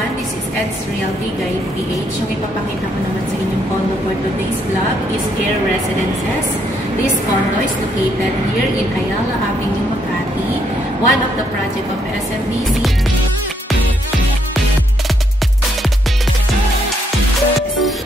everyone, this is Ed's Realty Guide PH. Yung ipapakita ko naman sa inyong condo for today's vlog is Air Residences. This condo is located here in Ayala Avenue, Makati, one of the project of SMBC.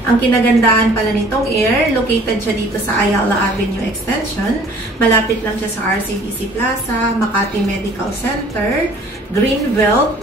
Ang kinagandahan pala nitong Air, located siya dito sa Ayala Avenue Extension. Malapit lang siya sa RCBC Plaza, Makati Medical Center, Greenbelt,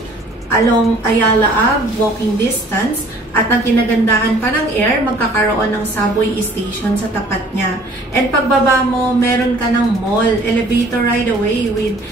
along Ayala Ave, walking distance. At ang kinagandahan pa ng Air, magkakaroon ng subway station sa tapat niya. And pagbaba mo, meron ka ng mall, elevator right away with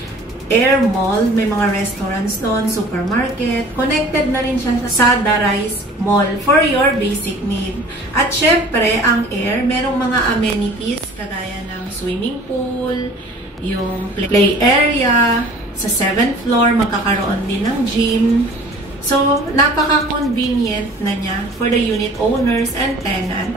Air Mall. May mga restaurants doon, supermarket. Connected na rin siya sa Darais Mall for your basic need. At syempre, ang Air, merong mga amenities kagaya ng swimming pool, yung play area. Sa 7th floor, magkakaroon din ng gym. So, napaka-convenient na niya for the unit owners and tenant.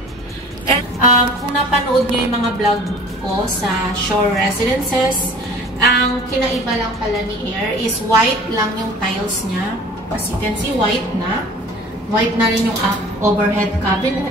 And kung napanood nyo yung mga vlog ko sa Shore Residences, ang kinaiba lang pala ni Air is white lang yung tiles niya. As you can see, white na. White na rin yung overhead cabinet.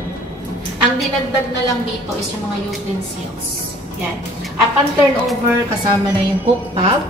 Ang dinagdag na lang dito is yung mga utensils. Yan. Upon turnover, kasama na yung cooktop.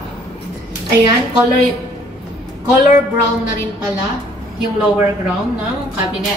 Ayan, color brown na rin pala yung lower ground ng cabinet.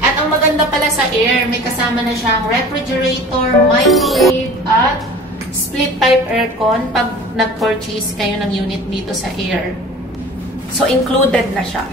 At ang maganda pala sa Air, may kasama na siyang refrigerator, microwave, at split type aircon pag nag-purchase kayo ng unit dito sa Air. So, included na siya.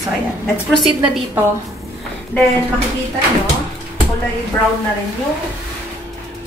So, ayan. Let's proceed na dito. Then, makikita nyo, kulay brown na rin yung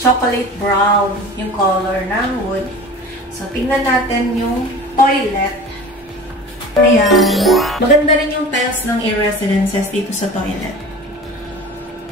chocolate brown, yung color ng wood. So, tingnan natin yung toilet. Ayan. Maganda rin yung tiles ng Air Residences dito sa toilet.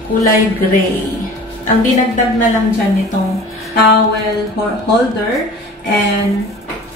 Kulay gray. Ang dinagdag na lang dyan itong towel holder and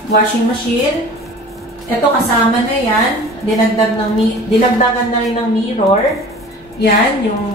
washing machine. Ito kasama na yan. Dinagdagan na rin ng mirror. Yan, yung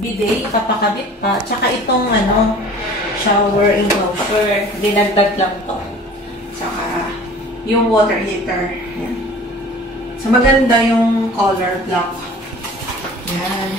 bidet, ipapakabit pa. Tsaka itong shower enclosure. Dinagdag lang to. Tsaka yung water heater. Yan. So, maganda yung color block. Yan.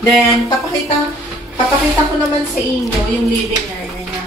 Then, papakita ko naman sa inyo yung living area niya.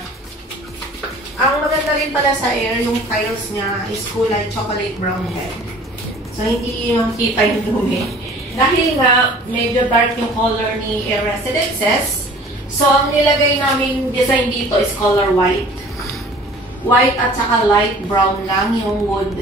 Ang maganda rin pala sa Air, yung tiles niya is kulay chocolate brown head. So, hindi makikita yung dumi. Dahil nga, medyo dark yung color ni Air Residences. So, ang nilagay namin design dito is color white. White at saka light brown lang yung wood.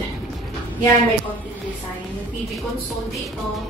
Yan, may konting design. Yung TV console dito.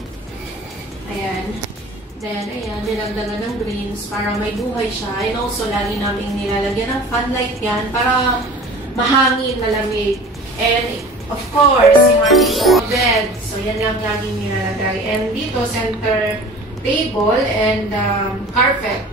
Ayan. Then, ayan, dinagdagan ng greens para may buhay siya. And also, lagi namin nilalagyan ng fan light yan para mahangin, malamig. And, of course, yung ating bed. So, yan lang laging nilalagay. And dito, center table and carpet.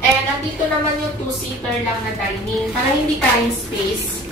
And nandito naman yung 2-seater lang na dining para hindi tayong space.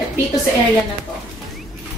At dito sa area na to.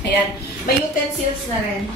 Ayan. May utensils na rin.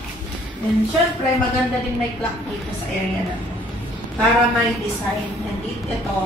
And syempre, maganda din may clock dito sa area na to. Para may design. And ito.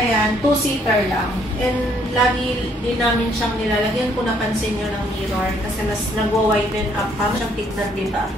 Ayan, 2-seater lang. And lagi din namin siyang nilalagyan kung napansin nyo ng mirror. Kasi mas nagwa-widen up pa. Siyang tignan, diba?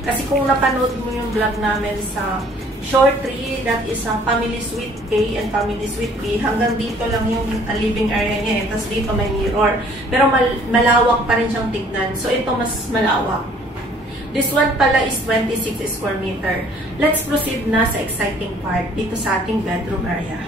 Kasi kung napanood mo yung vlog namin sa Shore 3, that is ang Family Suite A and Family Suite B. Hanggang dito lang yung living area niya. Tapos dito may mirror. Pero malawak pa rin siyang tignan. So, ito mas malawak. This one pala is 26 square meter. Let's proceed na sa exciting part dito sa ating bedroom area.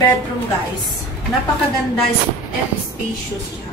Bedroom, guys. Napakaganda and spacious siya.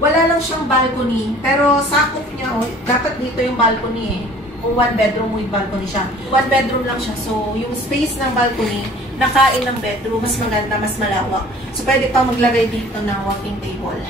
Wala lang siyang balcony. Pero sakop niya, dapat dito yung balcony Kung 1 bedroom with balcony siya. 1 bedroom lang siya. So, yung space ng balcony, nakain ng bedroom, mas maganda, mas malawak. So, pwede pa maglagay dito ng walking table.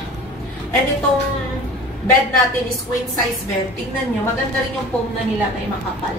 And itong bed natin is queen size bed. Tingnan nyo, maganda rin yung foam na nilagay makapal.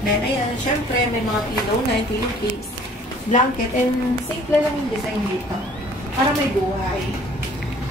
Then, ayan, syempre, may mga pillow na, pillowcase, blanket, and simple lang yung design dito. Para may buhay.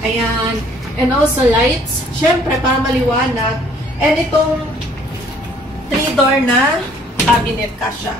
Ayan. And also lights. Syempre, para maliwanag. And itong 3-door na cabinet kasya.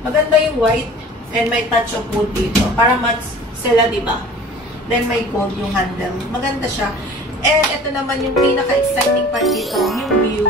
Maganda yung white and may touch of wood dito. Para match sila, diba? Then may gold yung handle. Maganda siya. And ito naman yung pinaka-exciting part dito, yung view.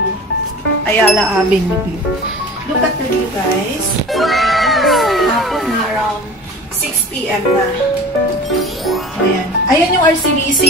Ayala Avenue view. Look at the view, guys. Hapon na, around 6 p.m. na. Ayan. Ayan yung RCBC.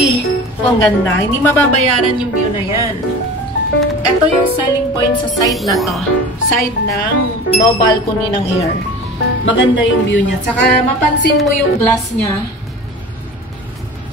Ang ganda. Hindi mababayaran yung view na yan. Ito yung selling point sa side na to. Side ng no balcony ng air. Maganda yung view niya. Tsaka mapansin mo yung glass niya.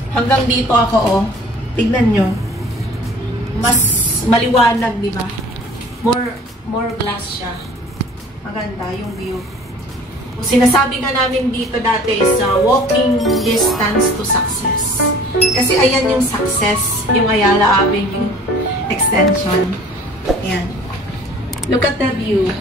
Hanggang dito ako, oh. Tignan nyo. Mas maliwanag, di ba? More glass siya. Maganda yung view. Sinasabi nga namin dito dati is walking distance to success. Kasi ayan yung success, yung Ayala Avenue extension. Ayan. Look at the view.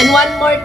And one more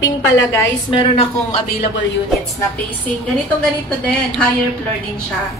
thing pala, guys, meron akong available units na facing. Ganito-ganito din. Higher floor din siya.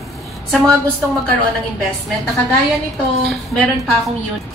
Sa mga gustong magkaroon ng investment, nakagaya nito, meron pa akong unit.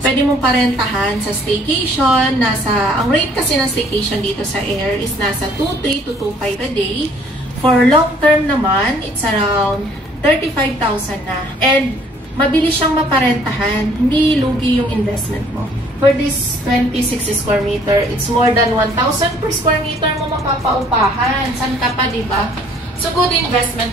Pwede mong parentahan sa staycation. Ang rate kasi ng staycation dito sa Air is nasa 2,300 to 2,500 a day. For long term naman, it's around 35,000 na. And mabilis siyang maparentahan. Hindi lugi yung investment mo. For this 26 square meter, it's more than 1,000 per square meter mo mapapaupahan. San ka pa, diba? So, good investment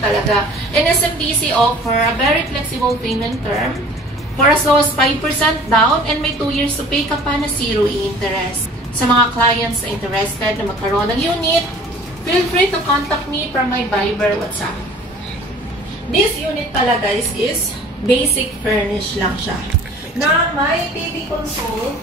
talaga. And SMDC offer a very flexible payment term for as low as 5% down and may 2 years to pay ka pa na zero interest. Sa mga clients na interested na magkaroon ng unit, feel free to contact me from my Viber WhatsApp. This unit pala, guys, is basic furnish lang siya. Na may TV console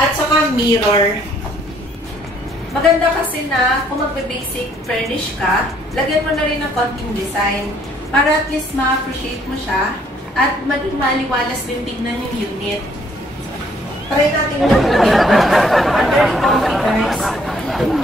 at saka mirror. Maganda kasi na kung magbe-basic furnish ka, lagyan mo na rin ng konting design para at least ma-appreciate mo siya at maging maliwalas din tignan yung unit. Try natin yung unit. Very comfy, guys.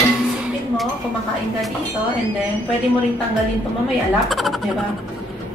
Isipin mo, kumakain ka dito, and then pwede mo rin tanggalin ito mamaya, laptop, diba?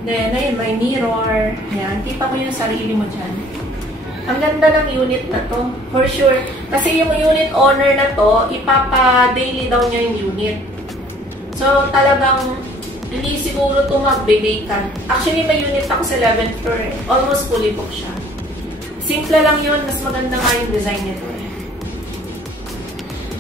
Then, ayun, may mirror. Yan, kita mo yung sarili mo dyan. Ang ganda ng unit na to, for sure. Kasi yung unit owner na to, ipapa-daily daw niya yung unit. So, talagang hindi siguro ito mag-vacant. Actually, may unit ako sa 11th floor. Almost fully booked siya. Simple lang yun. Mas maganda nga yung design nito.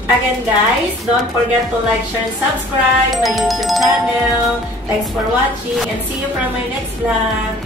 Again, guys, don't forget to like, share, and subscribe my YouTube channel. Thanks for watching and see you from my next vlog.